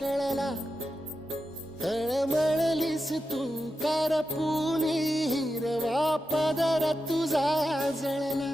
कळला, तळमळलीस तू करपुनी, हिरवा पदर तुझा जळला.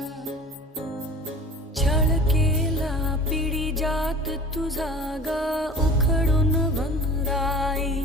छळ केला पिढी जात तुझा ग उखडून वनराई.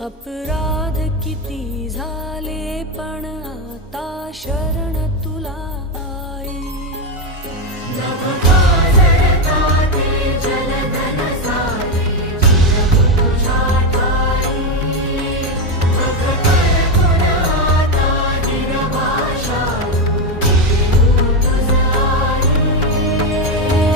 अपराध किती झाले पण आता शरण तुला आई.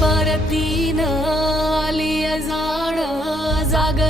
परतीन आली जाण जाग